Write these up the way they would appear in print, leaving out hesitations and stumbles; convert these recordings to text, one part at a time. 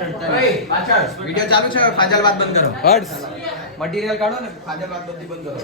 Video ચાલુ છે, ફાજલ વાત બંધ કરો. હર્ષ મટીરીયલ કાઢો ને, ફાજલ વાત બધી બંધ કરો.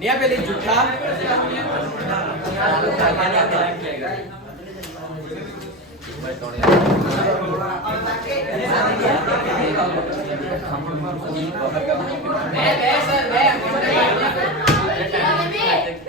નિયા પેલી જુઠ્ઠા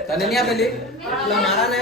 તને નિયા પેલી મારા ને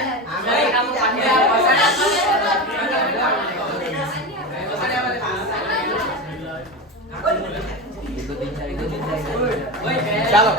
ચાલો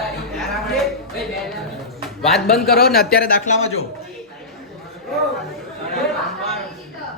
વાત બંધ કરો ને અત્યારે દાખલામાં જો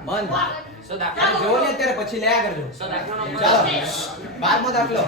બંધ જોવો ને અત્યારે પછી લયા કરજો. ચાલો 12મો દાખલો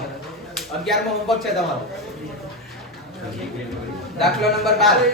11મો હોમવર્ક છે તમારો. દાખલો નંબર 12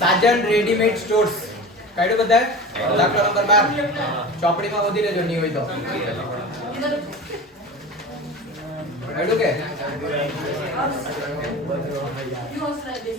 સાજન રેડીમેડ સ્ટોર્સ કાઢ્યો બધાએ. દાખલો નંબર 12 ચોપડીમાં શોધી લેજો નહીં હોય તો. કાઢ્યું કે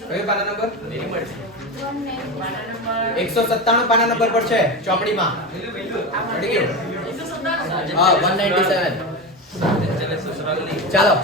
કયો પાના નંબર 197 પાના નંબર પર છે ચોપડીમાં. પડી ગયું? હા 197. ચાલો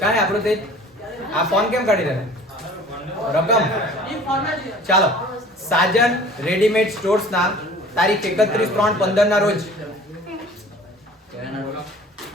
કાંઈ આપણું તે આ ફોન કેમ કાઢી રહ્યા રકમ. ચાલો સાજન રેડીમેડ સ્ટોર્સ ના તારીખ 31/3/15 ના રોજ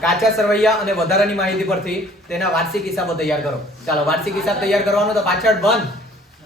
કાચા સરવૈયા અને વધારાની માહિતી પરથી તેના વાર્ષિક હિસાબો તૈયાર કરો. ચાલો વાર્ષિક હિસાબ તૈયાર કરવાનો તો પાછળ બંધ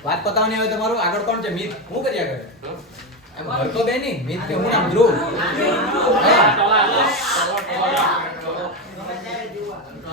વાત પતાવવાની હોય તમારું. આગળ કોણ છે? મિત. હું કર્યા કરે એમ ભરતો બે નહીં મિત કે હું નામ ધ્રુવ.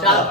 ચાલો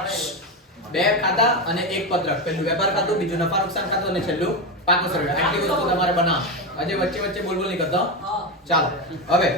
બે ખાતા અને એક પત્રક. પહેલું વેપાર ખાતું, બીજું નફા નુકસાન ખાતું અને છેલ્લું પાકો સરવૈયો. આટલી વસ્તુ તમારે બનાવ. આજે વચ્ચે વચ્ચે બોલ નહીં કરતો. ચાલો હવે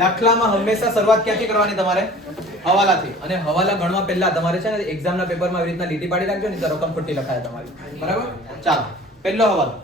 દાખલામાં હંમેશા શરૂઆત ક્યાંથી કરવાની તમારે? હવાલાથી. અને હવાલા ગણવા પહેલા તમારે છે ને એક્ઝામના પેપરમાં આવી રીતના લીટી પાડી રાખજો ને તો રકમ ખોટી લખાય તમારી. બરાબર? ચાલો પહેલો હવાલો.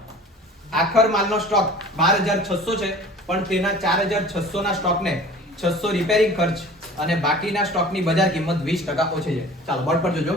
આખર માલનો સ્ટોક 12600 છે, પણ તેના 4600 ના સ્ટોકને 600 રિપેરિંગ ખર્ચ અને બાકીના સ્ટોકની બજાર કિંમત 20% ઓછી છે. ચાલો બોર્ડ પર જોજો.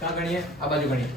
ક્યાં ગણીએ? આ બાજુ ગણીએ.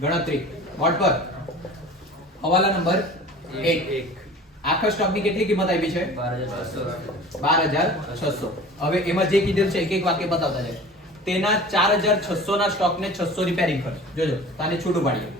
ગણતરી બોર્ડ પર. હવાલા નંબર 1. આખા સ્ટોકની કેટલી કિંમત આપી છે? 12600. હવે એમાં જે કીધેલ છે એક એક વાક્ય બતાવતા જાય. તેના 4600 ના સ્ટોકને 600 રિપેરિંગ ખર્ચ. જોજો તાને છૂટું પાડીએ.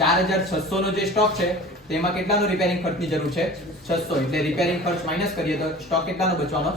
4600 નો જે સ્ટોક છે તેમાં કેટલાનો રિપેરિંગ ખર્ચની જરૂર છે? 600. એટલે રિપેરિંગ ખર્ચ માઈનસ કરીએ તો સ્ટોક કેટલાનો બચવાનો?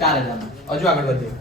4000 નો. હજુ આગળ વધીએ.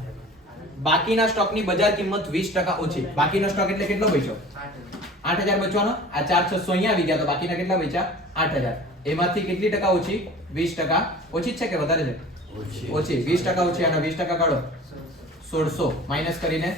બાકીના સ્ટોકની બજાર કિંમત 20% ઓછી. બાકીનો સ્ટોક એટલે કેટલો બચ્યો? 8000 બચવાનો. આ 4600 અહીંયા આવી ગયા તો બાકીના કેટલા બચ્યા? 8000. એમાંથી કેટલી ટકા ઓછી? 20%. ઓછી જ છે કે વધારે છે? ઓછી. 20% ઓછી. આના 20% કાઢો 1600 માઈનસ કરીને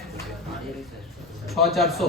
6400.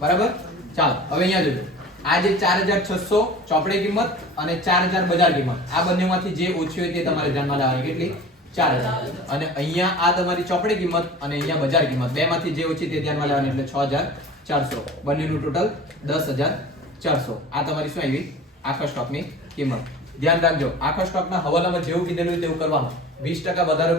બરાબર? ચાલો હવે અહીંયા જોજો. આ જે 4600 ચોપડે કિંમત અને 4000 બજાર કિંમત, આ બંનેમાંથી જે ઓછી હોય તે તમારે ધ્યાનમાં લાવવાની. કેટલી? 4000. અને અહીંયા આ તમારી ચોપડી કિંમત અને અહીંયા બજાર કિંમત, બેમાંથી જે ઓછી તે ધ્યાનમાં લેવાની. એટલે 6400. બંનેનું ટોટલ 10400. આ તમારી શું આવી? આખા સ્ટોકની કિંમત. ધ્યાન રાખજો આખા સ્ટોકના હવાલામાં જેવું કીધેલું હોય તેવું કરવાનું. 20% વધારો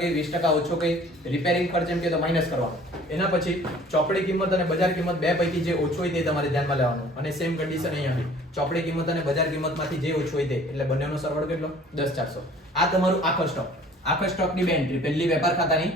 કે 20% ઓછો કે રિપેરિંગ ખર્ચ એમ કે તો માઈનસ કરવાનો. એના પછી ચોપડી કિંમત અને બજાર કિંમત બે પૈકી જે ઓછું હોય તે તમારે ધ્યાનમાં લેવાનું. અને સેમ કન્ડિશન અહીંયા આવી. ચોપડી કિંમત અને બજાર કિંમતમાંથી જે ઓછું હોય તે, એટલે બંનેનો સરવાળો કેટલો? 10400. આ તમારું આખો સ્ટોક. આખા સ્ટોકની બે એન્ટ્રી. પહેલી વેપાર ખાતાની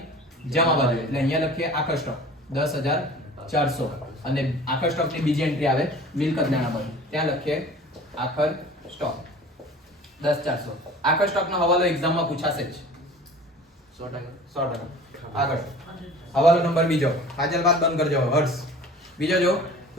જમા બાજુ, એટલે અહીંયા લખીએ આખો સ્ટોક 10400. અને આખા સ્ટોકની બીજી એન્ટ્રી આવે મિલકત નાણા બાજુ, ત્યાં લખીએ આખર સ્ટોક 10400. આખા સ્ટોકનો હવાલો એક્ઝામમાં પૂછાશે જ 100%. આગળ હવાલો નંબર બીજો. ફાજલ વાત બંધ કરજો હર્ષ. બીજો જો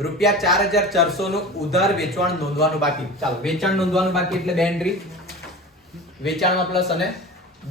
₹4400 નું ઉધાર વેચાણ નોંધવાનું બાકી. ચાલો વેચાણ નોંધવાનું બાકી એટલે બે એન્ટ્રી. વેચાણમાં પ્લસ અને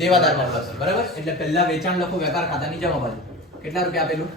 દેવાદારમાં પ્લસ. બરાબર? એટલે પહેલા વેચાણ લખો વેપાર ખાતાની જમા બાજુ. કેટલા રૂપિયા આપેલું?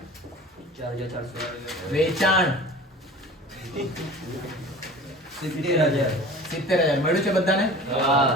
4400. વેચાણ 70000 મળ્યું છે બધાને?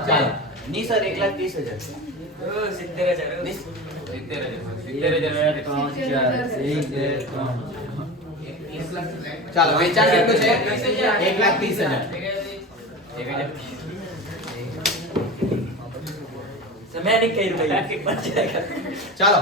ચાલો ની સર 1,30,000. 70,000. ચાલો વેચાણ કેટલું છે? 1,30,000. ચાલો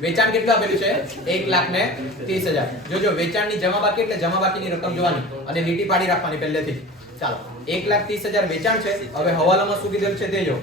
વેચાણ કેટલું આપેલું છે? 1,30,000. જોજો વેચાણની જમા બાકી એટલે જમા બાકીની રકમ જોવાની અને લીટી પાડી રાખવાની પહેલેથી. ચાલો 1,30,000 વેચાણ છે. હવે હવાલામાં શું કીધેલું છે તે જો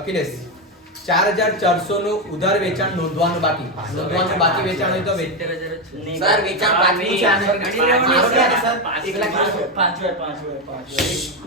અખિલેશ 4,400 નું ઉધાર વેચાણ નોંધવાનું બાકી. નોંધવાનું બાકી વેચાણ હોય તો સર વેચાણ પાંચમું છે આને ગણી લેવાનું છે સર 1,00,000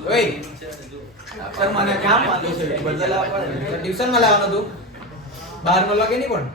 ઓય સર મને ક્યાં વાંધો છે બદલાવા પડે ટ્યુશનમાં લાવવાનો તું બહાર મળવા કે નહીં પણ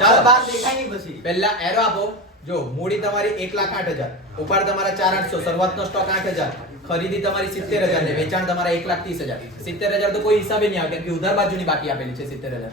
ચાલો બાર દેખાય નહીં પછી પહેલા એરો આપો. જો મૂડી તમારી 1,08,000, ઉપાડ તમારા 4,800, શરૂઆતનો સ્ટોક 8,000, ખરીદી તમારી 70,000 ને વેચાણ તમારા 1,30,000. 70,000 તો કોઈ હિસાબે નહીં આવે કેમ કે ઉધાર બાજુની બાકી આપેલી છે 70,000.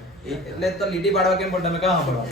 એટલે તો લીટી પાડવા કેમ પણ તમે કહા પડવા.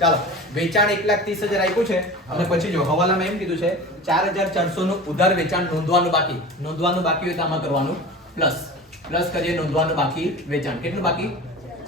ચાલો વેચાણ 1,30,000 આપ્યું છે અને પછી જો હવાલામાં એમ કીધું છે 4,400 નું ઉધાર વેચાણ નોંધવાનું બાકી. નોંધવાનું બાકી હોય તો આમાં કરવાનું પ્લસ. પ્લસ કરીએ નોંધવાનું બાકી વેચાણ. કેટલું બાકી?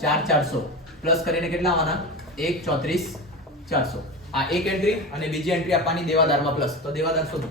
4,400 પ્લસ કરીને કેટલા આવવાના? 1,34,400. આ એક એન્ટ્રી અને બીજી એન્ટ્રી આપવાની દેવાદારમાં પ્લસ. તો દેવાદાર શું?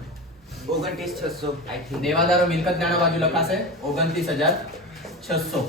29,600 આઈ થિંક દેવાદારો મિલકત નાણા બાજુ લખાશે 29,600.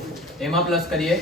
એમાં પ્લસ કરીએ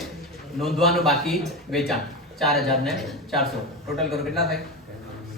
નોંધવાનું બાકી વેચાણ 4,000 ને 400. ટોટલ કરો કેટલા થાય?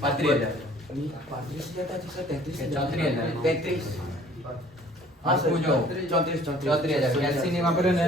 35,000. 33 હા સર જો 34,000 કેલ્સી ની વાપર્યો ને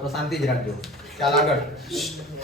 તો શાંતિ જ રાખજો. ચાલ આગળ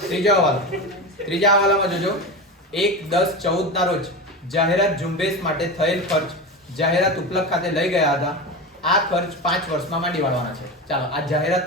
ત્રીજો હવાલો. ત્રીજા હવાલામાં જોજો 1/10/14 ના રોજ જાહેરાત ઝુંબેશ માટે થયેલ ખર્ચ જાહેરાત ઉપલબ્ધ ખાતે લઈ ગયા હતા. આ ખર્ચ 5 વર્ષમાં માંડી વાળવાના છે. ચાલો આ જાહેરાત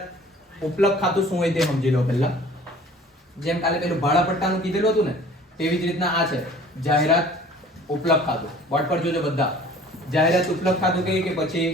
ઉપલબ્ધ ખાતું શું હોય તે સમજી લો પહેલા. જેમ કાલે પેલું ભાડા પટ્ટાનું કીધેલું હતું ને તેવી જ રીતના આ છે જાહેરાત ઉપલબ્ધ ખાતું. બોર્ડ પર જોજો બધા. જાહેરાત ઉપલબ્ધ ખાતું કહીએ કે પછી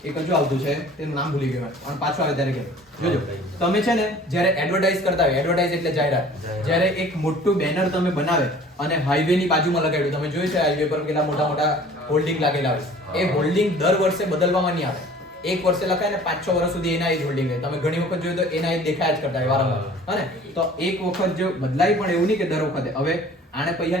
એક હજુ આવતું છે તેનું નામ ભૂલી ગયો પણ પાછું આવે ત્યારે કે જોજો તમે છે ને જ્યારે એડવર્ટાઇઝ કરતા હોય, એડવર્ટાઇઝ એટલે જાહેરાત, જ્યારે એક મોટું બેનર તમે બનાવે અને હાઈવે ની બાજુમાં લગાડ્યું, તમે જોયું છે હાઈવે પર કેટલા મોટા મોટા હોલ્ડિંગ લાગેલા હોય. એ હોલ્ડિંગ દર વર્ષે બદલવામાં નહીં આવે. એક વર્ષે લખાય ને 5-6 વર્ષ સુધી એના એ જ હોલ્ડિંગ રહે. તમે ઘણી વખત જોયું તો એના એ જ દેખાય જ કરતા હોય વારંવાર. હને તો એક વખત જો બદલાય પણ એવું નહીં કે દર વખતે હવે આને પૈસા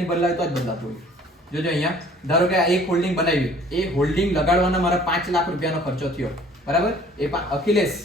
નહીં બદલાય તો જ બદલાતું હોય. જોજો અહીંયા ધારો કે આ એક હોલ્ડિંગ બનાવી, એ હોલ્ડિંગ લગાડવાના મારા 5 લાખ રૂપિયાનો ખર્ચો થયો, બરાબર? એ અખિલેશ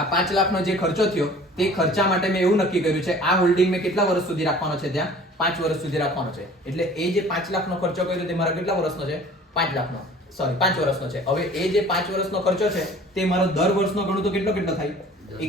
આ 5 લાખનો જે ખર્ચો થયો તે ખર્ચા માટે મેં એવું નક્કી કર્યું છે આ હોલ્ડિંગ મેં કેટલા વર્ષ સુધી રાખવાનો છે? ત્યાં 5 વર્ષ સુધી રાખવાનો છે. એટલે એ જે 5 લાખનો ખર્ચો કર્યો તે મારા કેટલા વર્ષનો છે? 5 લાખનો, સોરી 5 વર્ષનો છે. હવે એ જે 5 વર્ષનો ખર્ચો છે તે મારો દર વર્ષનો ગણું તો કેટલો થાય?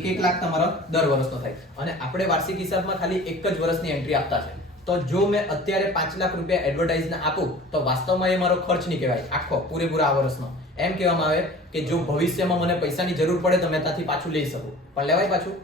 1 લાખ તમારો દર વર્ષનો થાય. અને આપણે વાર્ષિક હિસાબમાં ખાલી એક જ વર્ષની એન્ટ્રી આપતા છે. તો જો મેં અત્યારે 5 લાખ રૂપિયા એડવર્ટાઇઝને આપું તો વાસ્તવમાં એ મારો ખર્ચ નહીં કહેવાય આખો પૂરેપૂરા આ વર્ષનો. એમ કહેવામાં આવે કે જો ભવિષ્યમાં મને પૈસાની જરૂર પડે તો મેં ત્યાંથી પાછું લઈ શકું. પણ લેવાય પાછું?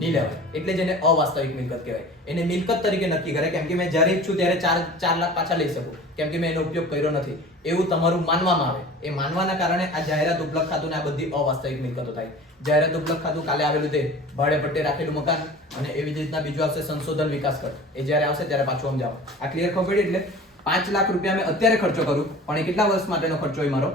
નહીં લેવાય. એટલે જ એને અવાસ્તવિક મિલકત કહેવાય. એને મિલકત તરીકે નક્કી કરે કેમ કે મેં જ્યારે ઈચ્છું ત્યારે 4 લાખ પાછા લઈ શકું કેમ કે મેં એનો ઉપયોગ કર્યો નથી એવું તમારું માનવામાં આવે. એ માનવાના કારણે આ જાહેરાત ઉપલબ્ધ ખાતું ને આ બધી અવાસ્તવિક મિલકતો થાય. જાહેરાત ઉપલબ્ધ ખાતું કાલે આવેલું તે ભાડે પટ્ટે રાખેલું મકાન અને એવી જ રીતના બીજું આવશે સંશોધન વિકાસ કર. એ જ્યારે આવશે ત્યારે પાછું સમજાવો. આ ક્લિયર ખબર પડી? એટલે 5 લાખ રૂપિયા મેં અત્યારે ખર્ચો કરું પણ એ કેટલા વર્ષ માટેનો ખર્ચો હોય મારો?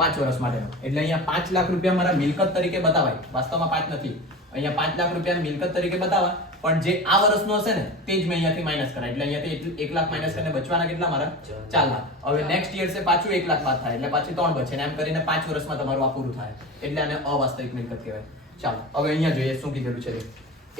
5 વર્ષ માટેનો. એટલે અહીંયા 5 લાખ રૂપિયા મારા મિલકત તરીકે બતાવાય. વાસ્તવમાં 5 નથી. અહીંયા 5 લાખ રૂપિયા મિલકત તરીકે બતાવા પણ જે આ વર્ષનો હશે ને તે જ મેં અહીંયાથી માઈનસ કરાય. એટલે અહીંયાથી 1 લાખ માઈનસ કરીને બચવાના કેટલા મારા? 4 લાખ. હવે નેક્સ્ટ યર છે પાછું 1 લાખ બાદ થાય એટલે પાછી 3 બચે ને એમ કરીને 5 વર્ષમાં તમારું આ પૂરું થાય. એટલે આને અવાસ્તવિક મિલકત કહેવાય. ચાલો હવે અહીંયા જોઈએ શું કીધેલું છે.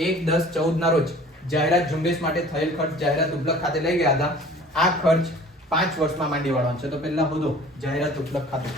1/10/14 ના રોજ જાહેરાત ઝુંબેશ માટે થયેલ ખર્ચ જાહેરાત ઉપલબ્ધ ખાતે લઈ ગયા હતા. આ ખર્ચ 5 વર્ષમાં માંડી વાળવાનો છે. તો પહેલા હોદો જાહેરાત ઉપલબ્ધ ખાતું.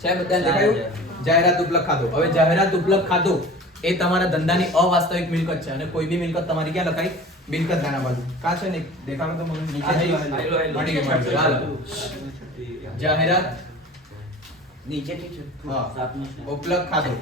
છે બધાને દેખાયું? જાહેરાત ઉપલબ્ધ ખાતું. હવે જાહેરાત ઉપલબ્ધ ખાતું એ તમારા ધંધાની અવાસ્તવિક મિલકત છે અને કોઈ બી મિલકત તમારી ક્યાં લખાય? મિલકત નાના બાજુ કા છે ને દેખાડો તો મને નીચે હાલો જાહેરાત નીચેથી છે હા ઉપલબ્ધ ખાતું.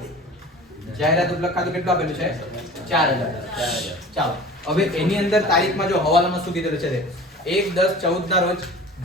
જાહેરાત ઉપલબ્ધ ખાતું કેટલું આપેલું છે? 4,000. ચાલો હવે એની અંદર તારીખમાં જો હવાલામાં શું કીધેલું છે? 1/10/14 ના રોજ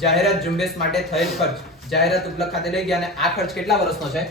જાહેરાત ઝુંબેશ માટે થયેલ ખર્ચ જાહેરાત ઉપલબ્ધ ખાતે લઈ ગયા અને આ ખર્ચ કેટલા વર્ષનો છે?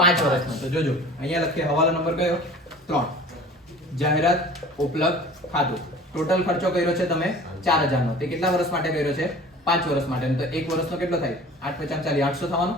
5 વર્ષનો. તો જોજો અહીંયા લખીએ હવાલા નંબર કયો? 3. જાહેરાત ઉપલબ્ધ ખાતું. ટોટલ ખર્ચો કર્યો છે તમે 4,000 નો. તે કેટલા વર્ષ માટે કર્યો છે? 5 વર્ષ માટે. તો એક વર્ષનો કેટલો થાય? 8 × 5 = 800 થવાનો.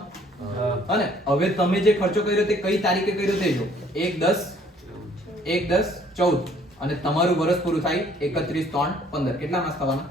અને હવે તમે જે ખર્ચો કર્યો તે કઈ તારીખે કર્યો તે જો 1/10/14 અને તમારું વર્ષ પૂરું થાય 31/3/15. કેટલા માસ થવાના?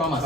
6 માસ.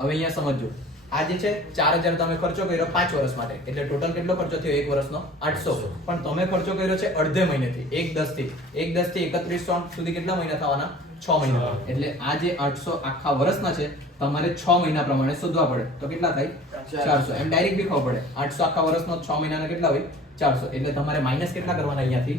હવે અહીંયા સમજો આ જે છે 4,000 તમે ખર્ચો કર્યો 5 વર્ષ માટે એટલે ટોટલ કેટલો ખર્ચો થયો એક વર્ષનો? 800. પણ તમે ખર્ચો કર્યો છે અડધે મહિનેથી 1/10 થી 1/10 થી 31/3 સુધી કેટલા મહિના થવાના? 6 મહિના. એટલે આ જે 800 આખા વર્ષના છે તમારે 6 મહિના પ્રમાણે શોધવા પડે. તો કેટલા થાય? 400. એમ ડાયરેક્ટ બી ખબર પડે. 800 આખા વર્ષનો 6 મહિનાના કેટલા હોય? 400. એટલે તમારે માઈનસ કેટલા કરવાના અહીંયાથી?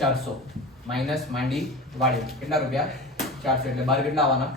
400 માઈનસ માંડી વાડે કેટલા રૂપિયા? 400. એટલે બાર કેટલા આવવાના?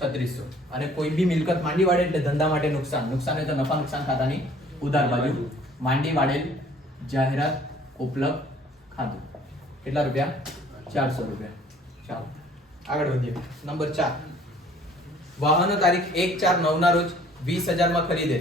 3600. અને કોઈ બી મિલકત માંડી વાડે એટલે ધંધા માટે નુકસાન. નુકસાન એટલે તો નફા નુકસાન ખાતાની ઉધાર બાજુ. માંડી વાડેલ જાહેરાત ઉપલબ્ધ ખાતું કેટલા રૂપિયા? 400 રૂપિયા. ચાલો આગળ વધીએ. નંબર 4. વાહનો તારીખ 1/4/9 ના રોજ 20000 માં ખરીદે.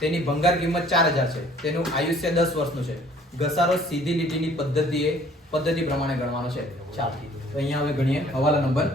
તેની ભંગાર કિંમત 4000 છે. તેનું આયુષ્ય 10 વર્ષનું છે. ઘસારો સીધી લીટીની પદ્ધતિ પ્રમાણે ગણવાનો છે. ચાલો તો અહીંયા હવે ગણીએ હવાલા નંબર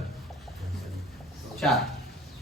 4.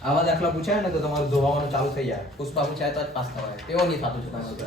આવા દાખલા પૂછાય ને તો તમારું ધોવાનું ચાલુ થઈ જાય. પુષ્પા પૂછાય તો જ પાસ થવાય. તેવો નહીં થતું છે તમારું.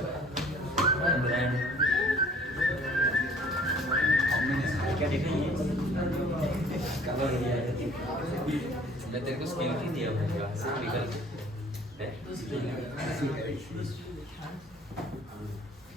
तेरे को स्किल की दिया होगा सिर्फ विकल्प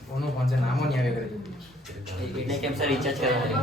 કોનો ફોન છે? નામો નહીં આવે કરે इतने कैम से रिचार्ज करवाओगे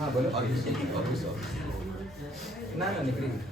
હા બોલો. ના ના નીકળી ગયું.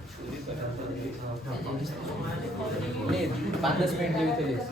નહીં 5-10 મિનિટ જેવી થઈ જશે.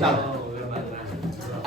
ચાલો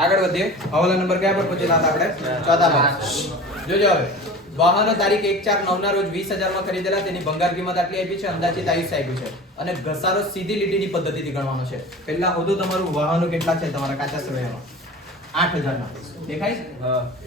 આગળ વધીએ. હવાલા નંબર કયા પર પહોંચેલા હતા આપણે? ચોથા પર. જોજો હવે વાહનો તારીખ 1/4/9 ના રોજ 20000 માં ખરીદેલા. તેની ભંગાર કિંમત આટલી આપી છે. અંદાજિત આયુષ્ય આપ્યું છે અને ઘસારો સીધી લીટીની પદ્ધતિથી ગણવાનો છે. પહેલા હોદો તમારું વાહનો કેટલા છે તમારા કાચા સમયમાં? 8000 ના. દેખાય છે?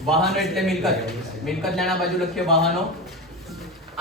વાહનો એટલે મિલકત લેણા બાજુ લખીએ વાહનો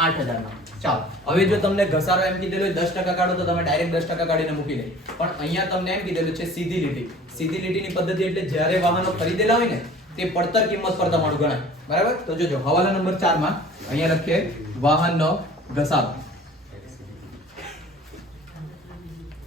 8000 ના. ચાલો હવે જો તમને ઘસારો એમ કીધેલો હોય 10% કાઢો તો તમે ડાયરેક્ટ 10% કાઢીને મૂકી લે. પણ અહીંયા તમને એમ કીધેલું છે સીધી લીટી. સીધી લીટીની પદ્ધતિ એટલે જ્યારે વાહનો ખરીદેલા હોય ને તે પડતર કિંમત પર તમારું ગણાય. બરાબર? તો જોજો હવાલા નંબર 4 માં અહીંયા લખીએ વાહનનો ઘસારો.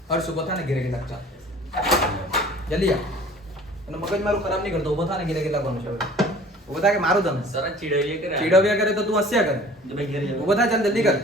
હર્ષ ઉભો થા ને ઘરે કેટલાક ચાલ જલ્દી જા. અને મગજ મારું ખરાબ નહીં કરતો. ઉભો થા ને ઘરે કેટલાક કોનું છે હવે? ઉભો થા કે મારું તમે सर चिड़िया करे ચીડવ્યા કરે તો તું હસ્યા કરે. तो भाई घर जा ઉભો થા ચાલ જલ્દી કર.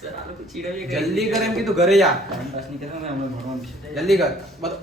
सर आलो को चिड़िया करे જલ્દી કર એમ કીધું. ઘરે જા टाइम पास नहीं करना मैं हमें भगवान से જલ્દી કર. બધો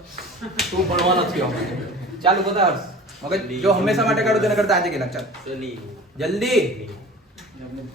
તું ભણવા નથી આવતો. ચાલ ઉભો થા હર્ષ. મગજ જો હંમેશા માટે કાઢું તેના કરતા આજે કેટલાક ચાલ चली જલ્દી.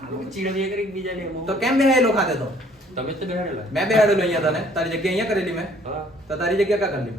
आलो को चिड़िया करे बीजा ने તો કેમ બેહેલો ખાતે તો? तमे तो बेहाडेला મેં બેહાડેલો અહીંયા તને. તારી જગ્યા અહીંયા કરેલી મેં. हां તો તારી જગ્યા કા કરેલી?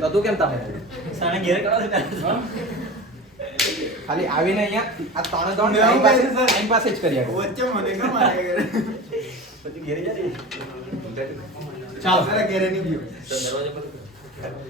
તો તું કેમ તારે? साने घेर करा दे ખાલી આવીને અહીંયા આ ત્રણ ટાઈમ પાસ જ કર્યા કરે. વચ્ચે મને કેમ મારે કરે? પછી ઘેર જા રે ચાલો મારા ઘરે નહીં ગયો. सर दरवाजा पर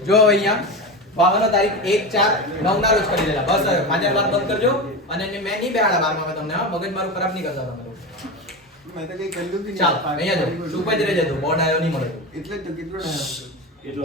જો અહીંયા વાહનો તારીખ 1/4/9 ના રોજ ખરીદેલા. બસ હવે માજર વાત બંધ કરજો. અને મેં નહીં બેહાડા બારમાં મેં તમને. હા મગજ મારું ખરાબ નહીં કરતા તમે લોકો. મેં તો કઈ કર્યું બી નહીં. ચાલો અહીંયા જો ચૂપ જ રહેજે તું. બોર્ડ આવ્યો નહીં મળે. એટલે જ તો કેટલો ટાઈમ હતો. એટલો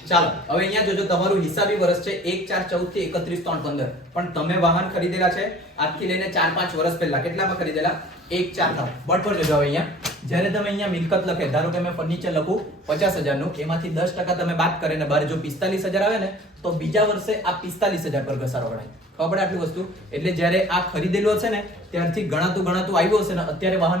ચાલો હવે અહીંયા જોજો તમારું હિસાબી વર્ષ છે 1/4/14 થી 31/3/15. પણ તમે વાહન ખરીદેલા છે આજથી લઈને 4-5 વર્ષ પહેલા. કેટલામાં ખરીદેલા? 1/4 બોર્ડ પર જોજો. હવે અહીંયા જ્યારે તમે અહીંયા મિલકત લખે, ધારો કે મેં ફર્નિચર લખું 50000 નું, એમાંથી 10% તમે બાદ કરે ને બાર જો 45000 આવે ને તો બીજા વર્ષે આ 45000 પર ઘસારો ગણાય. ખબર પડે આટલી વસ્તુ? એટલે જ્યારે આ ખરીદેલું હશે ને ત્યારથી ગણાતું આવ્યું હશે ને અત્યારે વાહન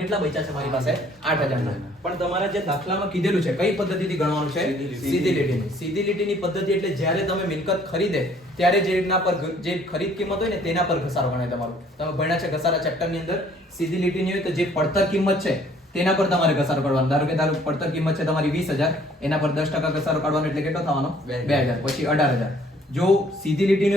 કેટલા બચ્યા છે મારી પાસે? 8000 ના. પણ તમારા જે દાખલામાં કીધેલું છે કઈ પદ્ધતિથી ગણવાનું છે? સીધી લીટીની. સીધી લીટીની પદ્ધતિ એટલે જ્યારે તમે મિલકત ખરીદે ત્યારે જેના પર જે ખરીદ કિંમત હોય ને તેના પર ઘસારો ગણાય તમારું. તમે ભણ્યા છે ઘસારા ચેપ્ટર ની અંદર. સીધી લીટીની હોય તો જે પડતર કિંમત છે તેના પર તમારે ઘસારો કાઢવાનો. ધારો કે તારું પડતર કિંમત છે તમારી 20000, એના પર 10% ઘસારો કાઢવાનો એટલે કેટલો થવાનો? 2000. પછી 18000. જો સીધી લીટીની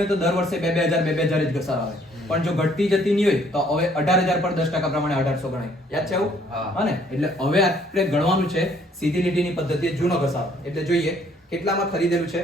હોય તો દર વર્ષે 2000 જ ઘસારો આવે. પણ જો ઘટતી જતી ની હોય તો હવે 18000 પર 10% પ્રમાણે 1800 ગણાય. યાદ છે આવું? હા ને? એટલે હવે આપણે ગણવાનું છે સીધી લીટીની પદ્ધતિએ જૂનો ઘસારો. એટલે જોઈએ કેટલામાં ખરીદેલું છે?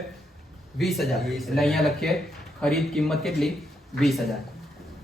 20000. એટલે અહીંયા લખીએ ખરીદ કિંમત કેટલી? 20000.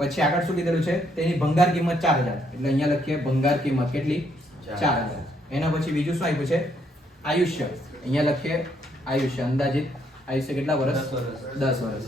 પછી આગળ શું કીધેલું છે? તેની ભંગાર કિંમત 4000. એટલે અહીંયા લખીએ ભંગાર કિંમત કેટલી? 4000. એના પછી બીજું શું આપ્યું છે? આયુષ્ય. અહીંયા લખીએ આયુષ્ય. અંદાજિત આયુષ્ય કેટલા વર્ષ? 10 વર્ષ.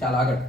ચાલો આગળ.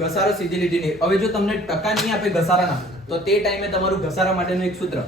ઘસારો સીધી લીટીની. હવે જો તમને ટકા નહીં આપે ઘસારાના તો તે ટાઈમે તમારું ઘસારા માટેનું એક સૂત્ર.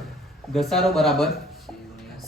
ઘસારો બરાબર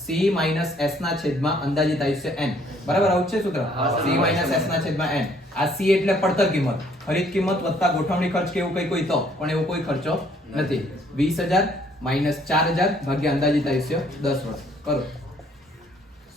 C - S ના છેદમાં અંદાજિત આયુષ્ય n. બરાબર આવું છે સૂત્ર? C - S ના છેદમાં n. આ C એટલે પડતર કિંમત. ખરીદ કિંમત વત્તા ગોઠવણી ખર્ચ કે એવું કઈ કોઈ તો, પણ એવો કોઈ ખર્ચો નથી. 20000 - 4000 ભાગ્યા અંદાજિત આયુષ્ય 10 વર્ષ. કરો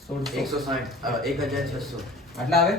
160 1600 આટલા આવે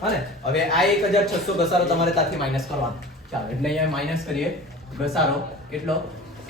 હા ને હવે આ 1600 ઘસારો તમારે ત્યાંથી માઈનસ કરવાનો ચાલો એટલે અહીંયા માઈનસ કરીએ ઘસારો કેટલો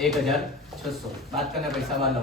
1600 બાદ કરીને પૈસા વાળો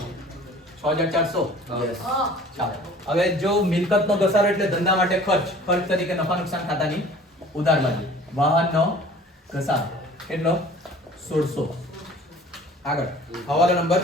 6400 Yes. ચાલો હવે જો મિલકતનો ઘસારો એટલે ધંધા માટે ખર્ચ તરીકે નફા નુકસાન ખાતાની ઉધાર બાજુ વાહનનો ઘસારો કેટલો 1600 આગળ હવાલો નંબર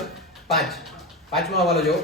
5 પાંચમો હવાલો જો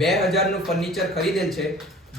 2000 નું ફર્નિચર ખરીદેલ છે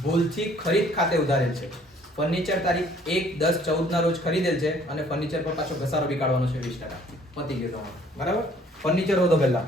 ભૂલથી ખરીદ ખાતે ઉધારેલ છે ફર્નિચર તારીખ 1/10/14 ના રોજ ખરીદેલ છે અને ફર્નિચર પર પાછો ઘસારો બી કાઢવાનો છે 20% પતી ગયો તમારો બરાબર ફર્નિચર હોતો પહેલા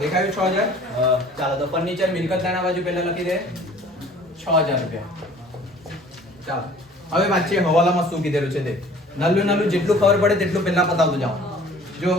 દેખાયું 6000 ચાલો તો ફર્નિચર મિલકત નાના બાજુ પહેલા લખી દે 6000 રૂપિયા ચાલો હવે વાત છે હવાલામાં શું કીધેલું છે તે નાનું જેટલું ખબર પડે તેટલું પહેલા પતાવતો જાઓ જો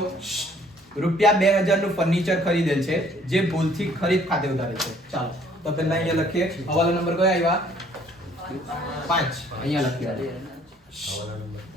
રૂપિયા 2000 નું ફર્નિચર ખરીદેલ છે જે ભૂલથી ખરીદ ખાતે ઉધારેલ છે ચાલો તો પહેલા અહીંયા લખીએ હવાલા નંબર કયો આવ્યા 5 અહીંયા લખીએ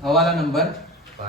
હવાલા નંબર 5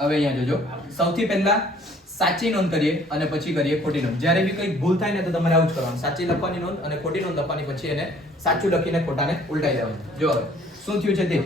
હવે અહીંયા જોજો સૌથી પહેલા સાચી નોંધ કરીએ અને પછી કરીએ ખોટી નોંધ જ્યારે બી કંઈ ભૂલ થાય ને તો તમારે આવું જ કરવાનું સાચી લખવાની નોંધ અને ખોટી નોંધ લખવાની પછી એને સાચું લખીને ખોટાને ઉલટાઈ દેવાનું જો હવે શું થયું છે તે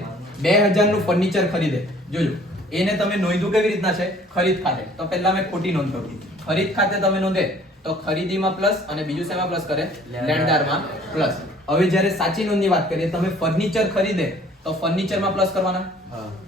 2000 નું ફર્નિચર ખરીદે જોજો એને તમે નોંધ્યું કેવી રીતના છે ખરીદ ખાતે તો પહેલા મેં ખોટી નોંધ કરી ખરીદ ખાતે તમે નોંધે તો ખરીદીમાં પ્લસ અને બીજું શેમાં પ્લસ કરે લેણદારમાં પ્લસ હવે જ્યારે સાચી નોંધની વાત કરીએ તમે ફર્નિચર ખરીદે તો ફર્નિચરમાં પ્લસ કરવાના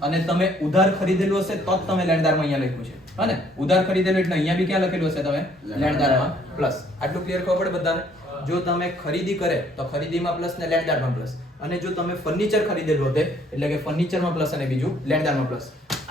અને તમે ઉધાર ખરીદેલું હશે તો જ તમે લેણદારમાં અહીંયા લખ્યું છે હા ને ઉધાર ખરીદેલું એટલે અહીંયા બી ક્યાં લખેલું હશે તમે લેણદારમાં પ્લસ આટલું ક્લિયર ખબર પડે બધાને જો તમે ખરીદી કરે તો ખરીદીમાં પ્લસ ને લેણદારમાં પ્લસ અને જો તમે ફર્નિચર ખરીદેલું હોતે એટલે કે ફર્નિચરમાં પ્લસ અને બીજું લેણદારમાં પ્લસ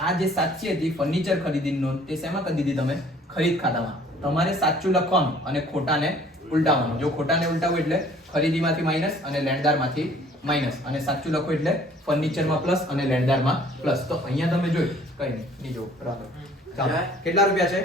આ જે સાચી હતી ફર્નિચર ખરીદીની નોંધ તે શેમાં કરી દીધી તમે ખરીદ ખાતામાં તમારે સાચું લખવાનું અને ખોટાને ઉલટાવવાનું જો ખોટાને ઉલટાવું એટલે ખરીદીમાંથી માઈનસ અને લેણદારમાંથી માઈનસ અને સાચું લખો એટલે ફર્નિચરમાં પ્લસ અને લેણદારમાં પ્લસ તો અહીંયા તમે જોઈ કઈ નહીં જો બરાબર ચાલો કેટલા રૂપિયા છે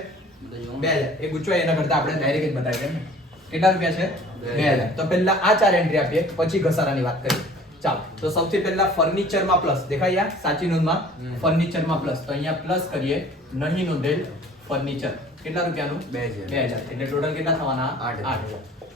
2000 એ પૂછવાય એના કરતા આપણે ડાયરેક્ટ જ બતાવી દઈએ કેટલા રૂપિયા છે 2000 તો પહેલા આ ચાર એન્ટ્રી આપીએ પછી ઘસારાની વાત કરીએ ચાલો તો સૌથી પહેલા ફર્નિચરમાં પ્લસ દેખાય સાચી નોંધમાં ફર્નિચરમાં પ્લસ તો અહીંયા પ્લસ કરીએ નહીં નોંધેલ ફર્નિચર કેટલા રૂપિયાનું 2000 એટલે ટોટલ કેટલા થવાના 8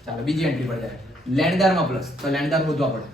ચાલો બીજી એન્ટ્રી પર જાય લેણદારમાં પ્લસ તો લેણદાર શોધવા પડે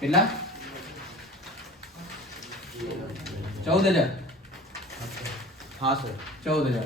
કેટલા 14000 હા સર 14000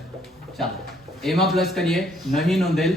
ચાલો એમાં પ્લસ કરીએ નહીં નોંધેલ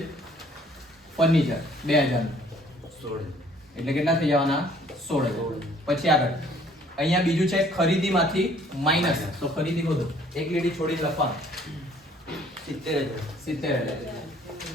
ફર્નિચર 2000 એટલે કેટલા થઈ જવાના 16000 પછી આગળ અહીંયા બીજું છે ખરીદીમાંથી માઈનસ તો ખરીદી શોધો એક લીટી છોડીને લખવાનું 70000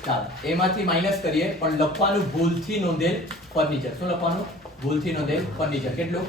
ચાલો એમાંથી માઈનસ કરીએ પણ લખવાનું ભૂલથી નોંધેલ ફર્નિચર શું લખવાનું ભૂલથી નોંધેલ ફર્નિચર કેટલું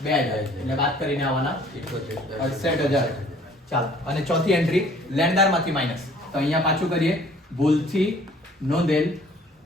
2000 એટલે વાત કરીને આવવાના 68000 ચાલો અને ચોથી એન્ટ્રી લેણદારમાંથી માઈનસ તો અહીંયા પાછું કરીએ ભૂલથી નોંધેલ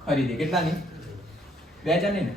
ખરીદી કેટલાની 2000 નહીં ને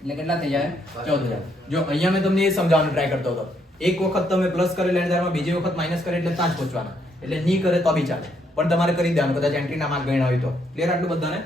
એટલે કેટલા થઈ જાય 14000 જો અહીંયા મેં તમને એ સમજાવવાનું ટ્રાય કરતો હતો એક વખત તમે પ્લસ કરે લેણદારમાં બીજી વખત માઈનસ કરે એટલે ત્યાં જ પહોંચવાના એટલે ની કરે તો બી ચાલે પણ તમારે કરી દેવાનું કદાચ એન્ટ્રીના માર્ક ગણ્યા હોય તો ક્લિયર આટલું બધાને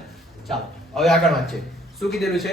ચાલો હવે આગળ વાત છે શું કીધેલું છે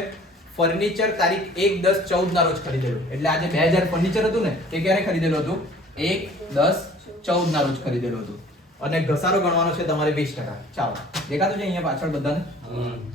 ફર્નિચર તારીખ 1/10/14 ના રોજ ખરીદેલું એટલે આજે 2000 ફર્નિચર હતું ને તે ક્યારે ખરીદેલું હતું 1/10/14 ના રોજ ખરીદેલું હતું અને ઘસારો ગણવાનો છે તમારે 20% ચાલો દેખાતું છે અહીંયા પાછળ બધાને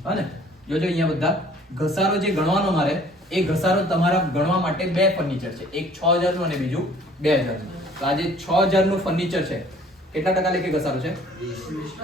હા ને જોજો અહીંયા બધા ઘસારો જે ગણવાનો મારે એ ઘસારો તમારા ગણવા માટે બે ફર્નિચર છે એક 6000 નું અને બીજું 2000 નું તો આજે 6000 નું ફર્નિચર છે કેટલા ટકા લેખે ઘસારો છે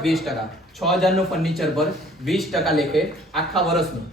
20% 6000 નું ફર્નિચર પર 20% લેખે આખા વર્ષનું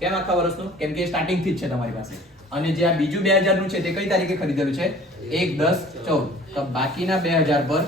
કેમ આખા વર્ષનું કેમ કે સ્ટાર્ટિંગ થી જ છે તમારી પાસે અને જે આ બીજું 2000 નું છે તે કઈ તારીખે ખરીદેલું છે 1/10/14 તો બાકીના 2000 પર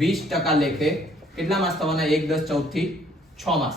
20% લેખે કેટલા માસ થવાના 1/10/14 થી 6 માસ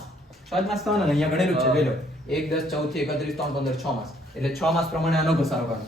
6 માસ થવાના ને અહીંયા ગણેલું છે જોઈ લો 1/10/14 થી 31 3 15 6 માસ એટલે 6 માસ પ્રમાણે આનો ઘસારો કરવાનો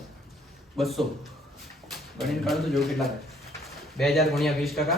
200 ગણીને કાઢો તો જો કેટલા થાય 2000 ગુણ્યા 20%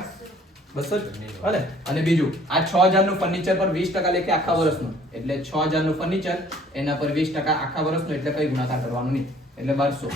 200 હાલે અને બીજું આ 6000 નું ફર્નિચર પર 20% લેખે આખા વર્ષનું એટલે 6000 નું ફર્નિચર એના પર 20% આખા વર્ષનું એટલે કઈ ગુણાકાર કરવાનું નહીં એટલે 1200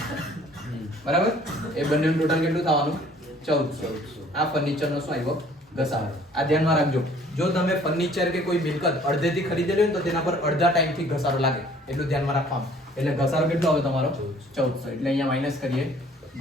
બરાબર એ બંનેનું ટોટલ કેટલું થવાનું 1400 આ ફર્નિચર નો શું આવ્યો ઘસારો આ ધ્યાનમાં રાખજો જો તમે ફર્નિચર કે કોઈ મિલકત અડધેથી ખરીદેલી હોય તો તેના પર અડધા ટાઈમ થી ઘસારો લાગે એટલું ધ્યાનમાં રાખવાનું એટલે ઘસારો કેટલો આવે તમારો 1400 એટલે અહીંયા માઈનસ કરીએ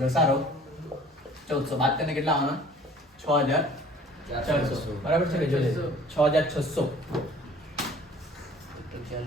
ઘસારો 1400 બાદ કરીને કેટલા આવવાના 6400 બરાબર છે કે જોજો 6600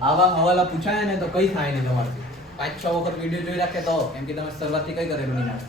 આવા હવાલા પૂછાય ને તો કઈ થાય નહીં તમારથી 5-6 વખત વિડિયો જોઈ રાખે તો કેમ કે તમે શરૂઆતથી કઈ કરેલું નહીં આવે.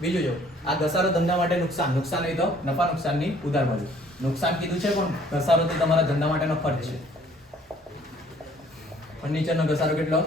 બીજું જો આ ઘસારો ધંધા માટે નુકસાન નહીં તો નફા નુકસાનની ઉધાર બાજુ. નુકસાન કીધું છે પણ ઘસારોથી તમારા ધંધા માટેનો ખર્ચ છે. ફર્નિચરનો ઘસારો કેટલો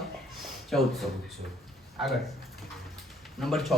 1400. આગળ નંબર 6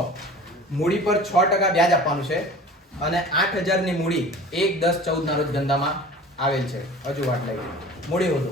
મૂડી પર 6% વ્યાજ આપવાનું છે અને 8000 ની મૂડી 1/10/14 ના રોજ ધંધામાં આવેલ છે. હજુ વાટ લાગી મૂડી હોતો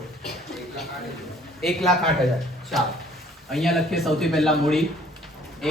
1,08,000. ચાલો અહીંયા લખીએ સૌથી પહેલા મૂડી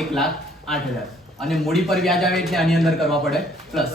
1,08,000 અને મૂડી પર વ્યાજ આવે એટલે આની અંદર કરવા પડે પ્લસ.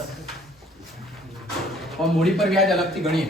પણ મૂડી પર વ્યાજ અલગથી ગણીએ.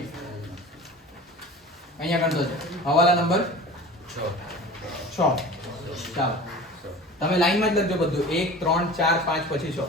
અહીંયા ગણતો છે હવાલા નંબર 6. ચાલો તમે લાઈનમાં જ લખજો બધું 1 3 4 5 પછી 6.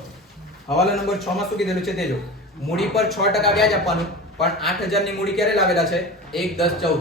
હવાલા નંબર 6 માં શું કીધેલું છે તે જો. મૂડી પર 6% વ્યાજ આપવાનું પણ 8000 ની મૂડી ક્યારે લાવેલા છે 1/10/14.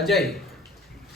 અજય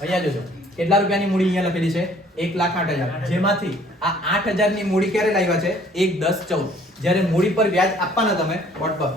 અહીંયા જોજો કેટલા રૂપિયાની મૂડી અહીંયા લખેલી છે 1,08,000 જેમાંથી આ 8000 ની મૂડી ક્યારે લાવ્યા છે 1/10/14. જ્યારે મૂડી પર વ્યાજ આપવાના તમે વોટ પર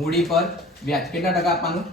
મૂડી પર વ્યાજ કેટલા ટકા આપવાનું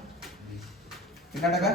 કેટલા ટકા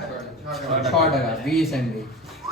6%. 20 MB.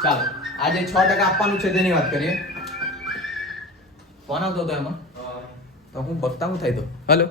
ચાલો આ જે 6% આપવાનું છે તેની વાત કરીએ. કોણ આવતો હતો એમાં તો હું બકતા હું થાય તો હેલો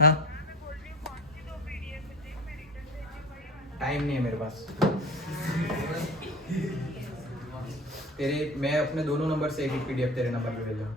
हाँ टाइम नहीं है मेरे पास तेरे मैं अपने दोनों नंबर से एक PDF तेरे नंबर पे भेज रहा हूँ.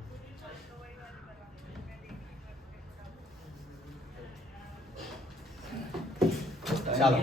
ચાલો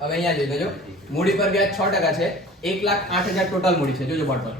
હવે અહીંયા જોઈ લેજો મૂડી પર વ્યાજ 6% છે 1,08,000 ટોટલ મૂડી છે. જોજો બોર્ડ પર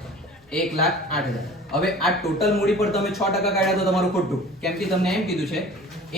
1,08,000. હવે આ ટોટલ મૂડી પર તમે 6% કાઢ્યા તો તમારું ખોટું કેમ કે તમને એમ કીધું છે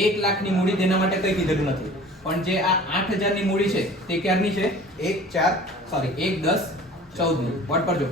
1 લાખ ની મૂડી તેના માટે કઈ કીધેલું નથી. પણ જે આ 8000 ની મૂડી છે તે ક્યારની છે 1/10/14 ની. બોર્ડ પર જો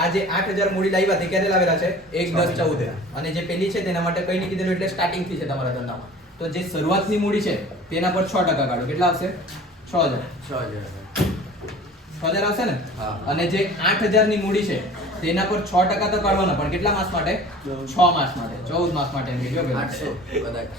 આ જે 8000 મૂડી લાવ્યા તે ક્યારે લાવેલા છે 1/10/14 અને જે પેલી છે તેના માટે કઈ નહીં કીધેલું એટલે સ્ટાર્ટિંગ થી છે તમારા ધંધામાં. તો જે શરૂઆતની મૂડી છે તેના પર 6% કાઢો કેટલા આવશે 6000 આવશે ને. અને જે 8000 ની મૂડી છે તેના પર 6% તો કાઢવાના પણ કેટલા માસ માટે 6 માસ માટે 14 માસ માટે એમ કહેજો કે 800 કદાચ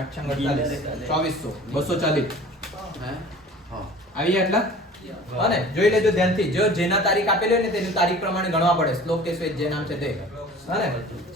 848 2400 240 આવી આટલા અને જોઈ લેજો ધ્યાનથી જો જેના તારીખ આપેલી હોય ને તેની તારીખ પ્રમાણે ગણવા પડે. શ્લોક કે સ્વેત જે નામ છે તે હાને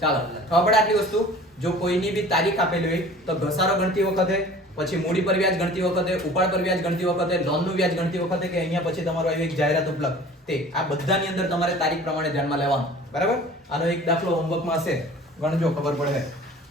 ચાલો ખબર પડે આટલી વસ્તુ. જો કોઈની બી તારીખ આપેલી હોય તો ઘસારો ગણતી વખતે પછી મૂડી પર વ્યાજ ગણતી વખતે ઉપાડ પર વ્યાજ ગણતી વખતે લોનનું વ્યાજ ગણતી વખતે કે અહીંયા પછી તમારો આવી એક જાહેરાત ઉપલબ્ધ તે આ બધાની અંદર તમારે તારીખ પ્રમાણે ધ્યાનમાં લેવાનું. બરાબર આનો એક દાખલો હોમવર્કમાં હશે ગણજો ખબર પડે.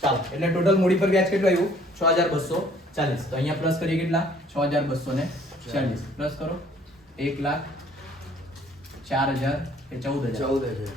ચાલો એટલે ટોટલ મૂડી પર વ્યાજ કેટલું આવ્યું 6240. તો અહીંયા પ્લસ કરીએ કેટલા 6240 પ્લસ કરો 1,04,000 કે 14,000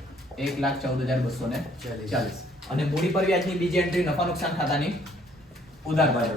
1,14,240 અને મૂડી પર વ્યાજની બીજી એન્ટ્રી નફા નુકસાન ખાતાની ઉધાર બાજુ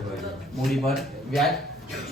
મૂડી પર વ્યાજ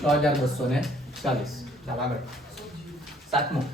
6240. ચાલો આગળ સાતમું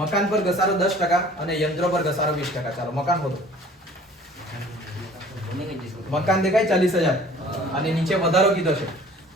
મકાન પર ઘસારો 10% અને યંત્રો પર ઘસારો 20%. ચાલો મકાન હોતો મકાન દેખાય 40,000 અને નીચે વધારો કીધો છે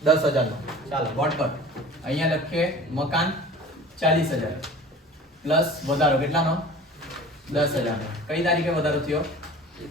10,000 નો. ચાલો બોર્ડ પર અહીંયા લખીએ મકાન 40,000 પ્લસ વધારો કેટલાનો 10,000 નો. કઈ તારીખે વધારો થયો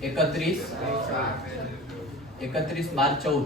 31/12/14.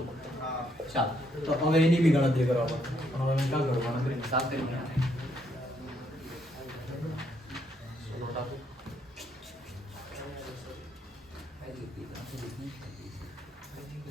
ચાલો તો હવે એની બી ગણતરી કરવા પડે. હવે હું ક્યાં કરું ગણતરી 7 તરીકે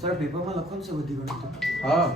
સર પેપરમાં લખવાનું છે બધી ગણતરી. હા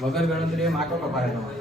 વગર ગણતરી એ માકો કપાય તમારે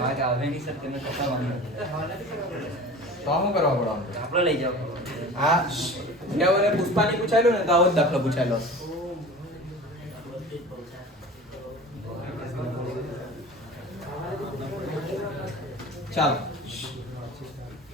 મારે આવે નહીં સર તમે કપાવવાનું તો આમ કરવા પડે આપણે લઈ જાવ આ હવે પુષ્પાની પૂછાયેલું ને તો આવો જ દાખલો પૂછાયેલો. ચાલો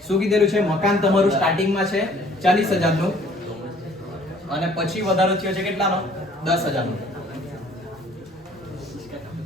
શું કીધેલું છે મકાન તમારું સ્ટાર્ટિંગમાં છે 40,000 નું અને પછી વધારો થયો છે કેટલાનો 10,000 નો.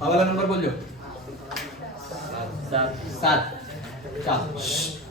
હવાલા નંબર બોલજો 7. ચાલો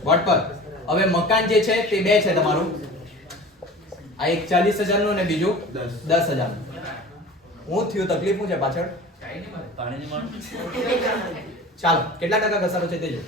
બોર્ડ પર હવે મકાન જે છે તે બે છે તમારું. આ એક 40,000 નું અને બીજું 10,000 નું. હું થયું તકલીફ શું છે પાછળ ચાલો કેટલા ટકા ઘસારો છે તે જો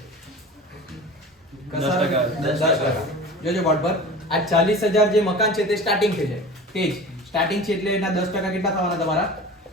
ઘસારો 10%. જોજો બોર્ડ પર આ 40,000 જે મકાન છે તે સ્ટાર્ટિંગ છે તે જ સ્ટાર્ટિંગ છે એટલે એના 10% કેટલા થવાના તમારા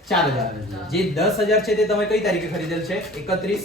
4,000. જે 10,000 છે તે તમે કઈ તારીખે ખરીદેલ છે 31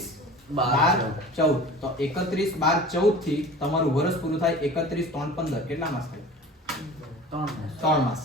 12 14 તો 31 12 14 થી તમારું વર્ષ પૂરું થાય 31 3 15 કેટલા માસ થાય 3 માસ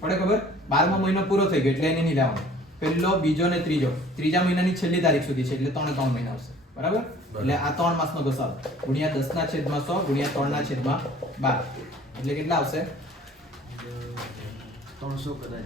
પડે ખબર 12મો મહિનો પૂરો થઈ ગયો એટલે એને નહીં લેવાનું પહેલો બીજો ને ત્રીજા મહિનાની છેલ્લી તારીખ સુધી છે એટલે 3 મહિના આવશે બરાબર એટલે આ 3 માસનો ગસારો ગુણ્યા 10 ના છેદમાં 100 ગુણ્યા 3 ના છેદમાં 12 એટલે કેટલા આવશે 300 કદાચ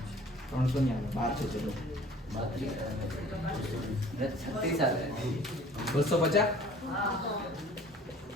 300 નહીં આવે 12 છે ચલો 250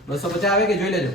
250 આવે કે જોઈ લેજો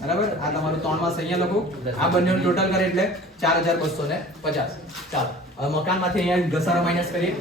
બરાબર આ તમારું 3 માસ અહીંયા લખો આ બંનેનું ટોટલ કરે એટલે 4250 ચાલો હવે મકાનમાંથી અહીંયા ઘસારો માઈનસ કરીએ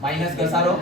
માઈનસ ઘસારો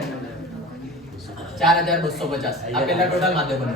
4250 આ પેલા ટોટલ માથે બને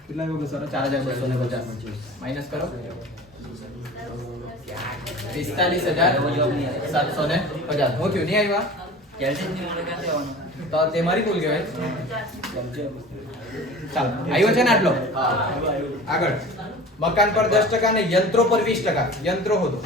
કેટલા આવ્યો ઘસારો 4250 માઈનસ કરો 45750 હું થયું નહીં આવ્યા તો તે મારી ભૂલ કહેવાય ચાલો આવ્યો છે ને આટલો આગળ મકાન પર 10% અને યંત્રો પર 20% યંત્રો હતો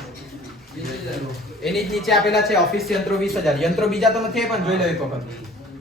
એની જ નીચે આપેલા છે ઓફિસ યંત્રો 20000 યંત્રો બીજા તો નથી પણ જોઈ લો એક વખત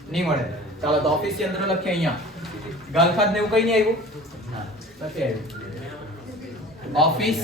નહીં મળે ચાલો તો ઓફિસ યંત્રો લખીએ અહીંયા ગાલખાદ ને એવું કઈ નહીં આવ્યું નથી આવ્યું ઓફિસ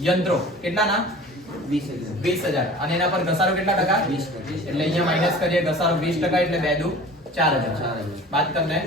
યંત્રો કેટલા ના 20000 અને એના પર ઘસારો કેટલા ટકા 20 એટલે અહીંયા માઈનસ કરીએ ઘસારો 20% એટલે 2 દુ 4000 બાદ તમને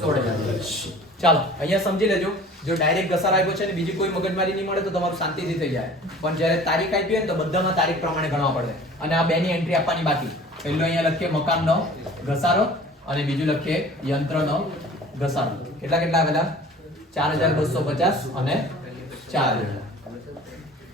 16000 ચાલો અહીંયા સમજી લેજો જો ડાયરેક્ટ ઘસારો આપ્યો છે ને બીજી કોઈ મગજમારી નહીં મળે તો તમારું શાંતિથી થઈ જાય પણ જ્યારે તારીખ આપી હોય ને તો બધામાં તારીખ પ્રમાણે ગણવા પડે અને આ બેની એન્ટ્રી આપવાની બાકી પહેલો અહીંયા લખીએ મકાનનો ઘસારો અને બીજું લખીએ યંત્રનો ઘસારો કેટલા આવેલા 4250 અને 4000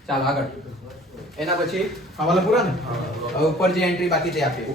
ચાલો આગળ એના પછી હવાલા પૂરા ને હવે ઉપર જે એન્ટ્રી બાકી તે આપીએ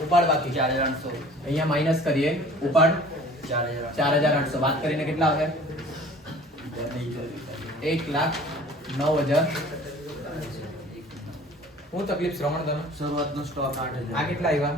ઉપાડ બાકી 4800 અહીંયા માઈનસ કરીએ ઉપાડ 4800 વાત કરીને કેટલા આવે 1,09,000 હું તકલીફ શ્રવણ કરો શરૂઆતનો સ્ટોક 8000 આ કેટલા આવ્યા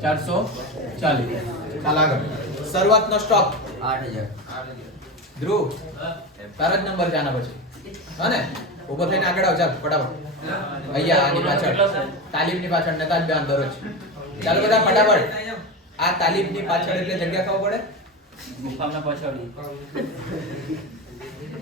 440 ચાલ આગળ શરૂઆતનો સ્ટોક 8000 ધ્રુવ તારો જ નંબર છે આના પછી હા ને ઉભો થઈને આગળ આવ ચાલ ફટાફટ અહીંયા આની પાછળ તાલીમની પાછળ નેતા જ બે દરરોજ ચાલો બધા ફટાફટ આ તાલીમની પાછળ એટલે જગ્યા ખાવ પડે ગુફાના પાછળ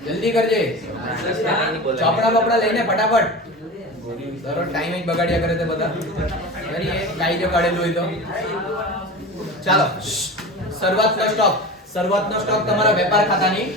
જલ્દી કરજે ચોપડા બપડા લઈને ફટાફટ દરરોજ ટાઈમ જ બગાડ્યા કરે તે બધા અરે એ કાઈ જો કાઢેલું હોય તો ચાલો શરૂઆતનો સ્ટોક તમારા વેપાર ખાતાની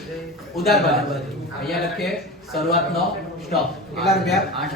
ઉધાર બાજુ અહીંયા લખીએ શરૂઆતનો સ્ટોક કેટલા રૂપિયા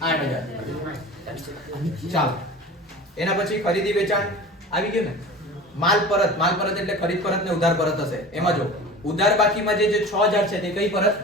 8000 ચાલો એના પછી ખરીદી વેચાણ આવી ગયું ને માલ પરત એટલે ખરીદ પરત ને ઉધાર પરત હશે એમાં જો ઉધાર બાકીમાં જે 6000 છે તે કઈ પરત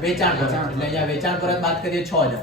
વેચાણ પરત એટલે અહીંયા વેચાણ પરત બાદ કરીએ 6000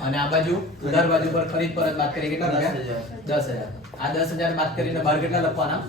અને આ બાજુ ઉધાર બાજુ પર ખરીદ પરત બાદ કરીએ કેટલા રૂપિયા 10000 આ 10000 બાદ કરીને બહાર કેટલા લખવાના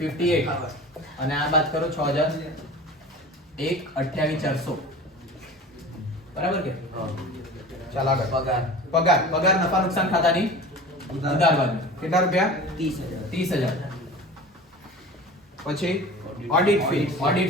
58 અને આ બાદ કરો 6000 1,28,400 બરાબર કે ચાલ આગળ પગાર નફા નુકસાન ખાતાની ઉધાર બાજુ કેટલા રૂપિયા 30000 પછી ઓડિટ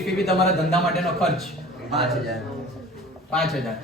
ફી બી તમારા ધંધા માટેનો ખર્ચ 5000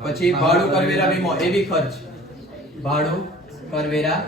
પછી ભાડું કરવેરા વીમો એ બી ખર્ચ ભાડું કરવેરા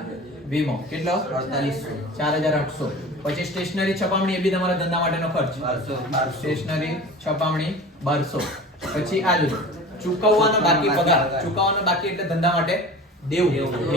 વીમો કેટલો 4800 પછી સ્ટેશનરી છપામણી એ બી તમારા ધંધા માટેનો ખર્ચ 1200 સ્ટેશનરી છપામણી 1200 પછી આ જોજો ચૂકવવાનો બાકી પગાર ચૂકવવાનો બાકી એટલે ધંધા માટે દેવું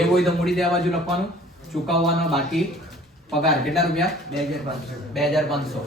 હોય તો મૂડી દેવા બાજુ લખવાનું ચૂકવવાનો બાકી પગાર કેટલા રૂપિયા 2500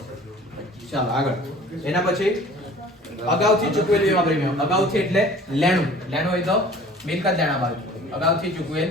ચાલો આગળ એના પછી અગાઉથી ચૂકવેલ વીમા પ્રીમિયમ અગાઉથી એટલે લેણું હોય તો મિલકત લેણા બાજુ અગાઉથી ચૂકવેલ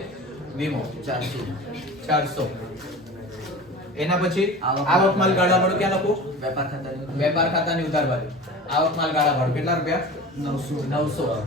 વીમો 400 એના પછી આવક માલ ગાળા ભાડું ક્યાં લખું વેપાર ખાતાની ઉધાર બાજુ આવક માલ ગાળા ભાડું કેટલા રૂપિયા 900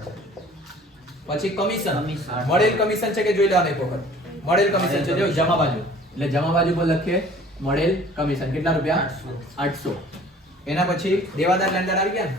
પછી કમિશન મળેલ કમિશન છે કે જોઈ લેવાનું એક વખત મળેલ કમિશન છે જો જમા બાજુ એટલે જમા બાજુ પર લખીએ મળેલ કમિશન કેટલા રૂપિયા 800 એના પછી દેવાદાર લેણદાર આવી ગયા ને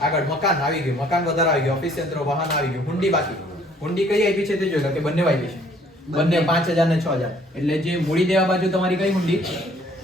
આગળ મકાન આવી ગયું મકાન વધારે આવી ગયું ઓફિસ યંત્રો વાહન આવી ગયું હુંડી બાકી હુંડી કઈ આપી છે તે જોઈ લો કે બંને આવી છે બંને 5000 ને 6000 એટલે જે મૂડી દેવા બાજુ તમારી કઈ હુંડી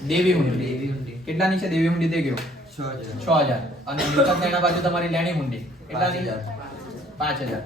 દેવી હુંડી કેટલાની છે દેવી હુંડી તે ગયો 100 6000 6000 અને મિલકત લેણા બાજુ તમારી લેણી હુંડી કેટલાની 5000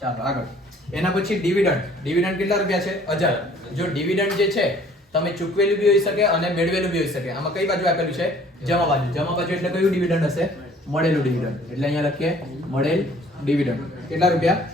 ચાલો આગળ એના પછી ડિવિડન્ડ કેટલા રૂપિયા છે 1000 જો ડિવિડન્ડ જે છે તમે ચૂકવેલું બી હોઈ શકે અને મેળવેલું બી હોઈ શકે આમાં કઈ બાજુ આપેલું છે જમા બાજુ એટલે કયું ડિવિડન્ડ હશે મળેલું ડિવિડન્ડ એટલે અહીંયા લખીએ મળેલ ડિવિડન્ડ કેટલા રૂપિયા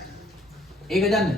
1000 ને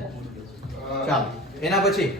ચાલો એના પછી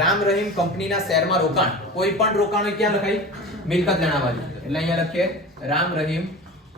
રામ રહીમ કંપનીના શેરમાં રોકાણ કોઈ પણ રોકાણ હોય ક્યાં લખાય મિલકત લેણા બાજુ એટલે અહીંયા લખીએ રામ રહીમ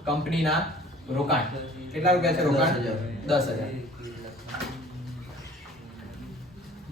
કંપનીના રોકાણ કેટલા રૂપિયા છે રોકાણ 10000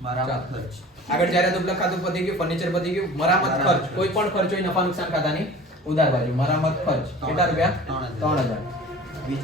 મરામત ખર્ચ આગળ જાહેરાત ઉપલબ્ધ ખાતું પતી ગયું ફર્નિચર પતી ગયું મરામત ખર્ચ કોઈ પણ ખર્ચ હોય નફા નુકસાન ખાતાની ઉધાર બાજુ મરામત ખર્ચ કેટલા રૂપિયા 3000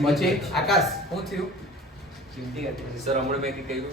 પછી આકાશ શું થયું સર હમણાં મેં કહ્યું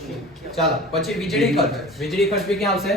ચાલો પછી વીજળી ખર્ચ બી ક્યાં આવશે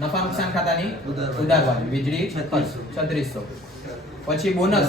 નફા નુકસાન ખાતાની ઉધાર બાજુ વીજળી ખર્ચ 3600 પછી બોનસ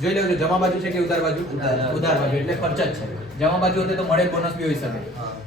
જોઈ લેજો જમા બાજુ છે કે ઉધાર બાજુ ઉધાર બાજુ એટલે ખર્ચ જ છે જમા બાજુ હોતે તો મળેલ બોનસ બી હોઈ શકે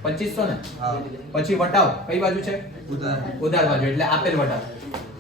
2500 ને પછી વટાવ કઈ બાજુ છે ઉધાર બાજુ એટલે આપેલ વટાવ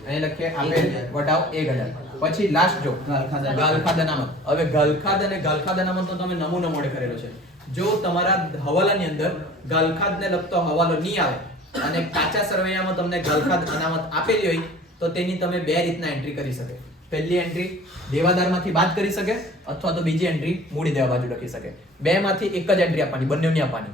અહીં લખીએ આપેલ વટાવ 1000 પછી લાસ્ટ જો ગાલખાદ અનામત હવે ગાલખાદ અને ગાલખાદ અનામત તો તમે નમૂનો મોડે કરેલો છે જો તમારા હવાલાની અંદર ગાલખાદને લગતો હવાલો નહીં આવે અને કાચા સરવૈયામાં તમને ગાલખાદ અનામત આપેલી હોય તો તેની તમે બે રીતના એન્ટ્રી કરી શકે પહેલી એન્ટ્રી દેવાદારમાંથી બાદ કરી શકે અથવા તો બીજી એન્ટ્રી મૂડી દેવા બાજુ લખી શકે બે માંથી એક જ એન્ટ્રી આપવાની બંનેની આપવાની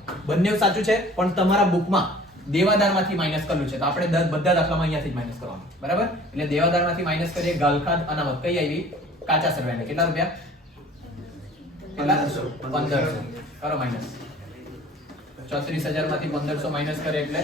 બંને સાચું છે પણ તમારા બુકમાં દેવાદારમાંથી માઈનસ કરવું છે તો આપણે બધા દાખલામાં અહીંયાથી જ માઈનસ કરવાનું બરાબર એટલે દેવાદારમાંથી માઈનસ કરીએ ગાલખાદ અનામત કઈ આવી કાચા સરવૈયાની કેટલા રૂપિયા કેટલા 1500 કરો માઈનસ 34000 માંથી 1500 માઈનસ કરે એટલે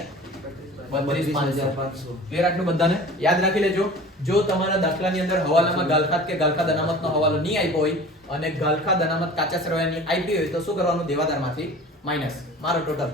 32500 ક્લિયર આટલું બધાને યાદ રાખી લેજો જો તમારા દાખલાની અંદર હવાલામાં ગાલખાદ કે ગાલખાદ અનામતનો હવાલો નહીં આપ્યો હોય અને ગાલખાદ અનામત કાચા સરવૈયાની આપી હોય તો શું કરવાનું દેવાદારમાંથી માઈનસ મારો ટોટલ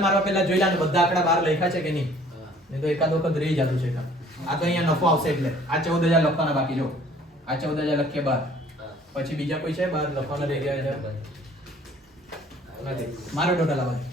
મારવા પહેલા જોઈ લો બધા આંકડા બહાર લખ્યા છે કે નહીં તો એકાદ વખત રહી જતું છે આ તો અહીંયા નફો આવશે એટલે આ 14000 લખવાના બાકી જો આ 14000 લખીએ બહાર પછી બીજા કોઈ છે બહાર લખવાના રહી ગયા છે નથી મારો ટોટલ આ બાજુ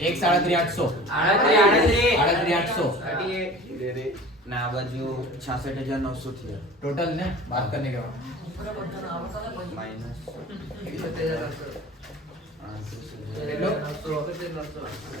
3800 ના આ બાજુ 66900 થયા टोटल ने बात करने के बाद માઈનસ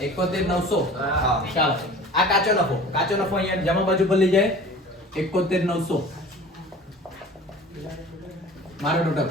કેટલો 71900 હા ચાલો આ કાચો નફો અહીંયા જમા બાજુ પર લઈ જાય 71900 મારો ટોટલ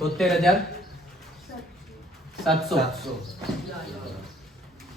73700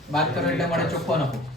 બાત કરો એટલે મળે ચોખ્ખો નફો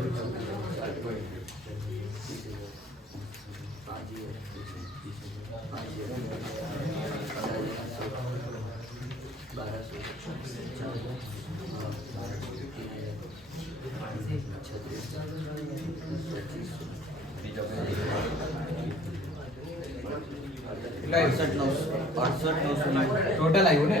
टोटल आयु ने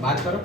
बात करो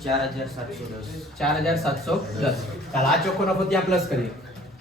4710 ચાલ આ ચોખ્ખો નફો ત્યાં પ્લસ કરીએ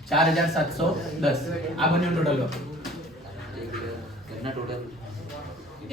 4710 આ બંને ટોટલ લો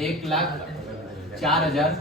કેટલા ટોટલ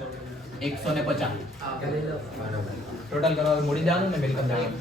1,04,150 ટોટલ કરવા મૂડી દેવાનું ને મિલકત દેવાનું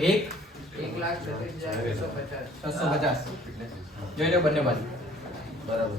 1,06,50 જોઈ લો બંને બાજુ બરાબર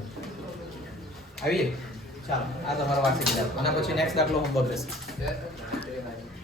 આવીએ ચાલો આ તમારો વાર્ષિક દાખલો આના પછી નેક્સ્ટ દાખલો હોમવર્ક રહેશે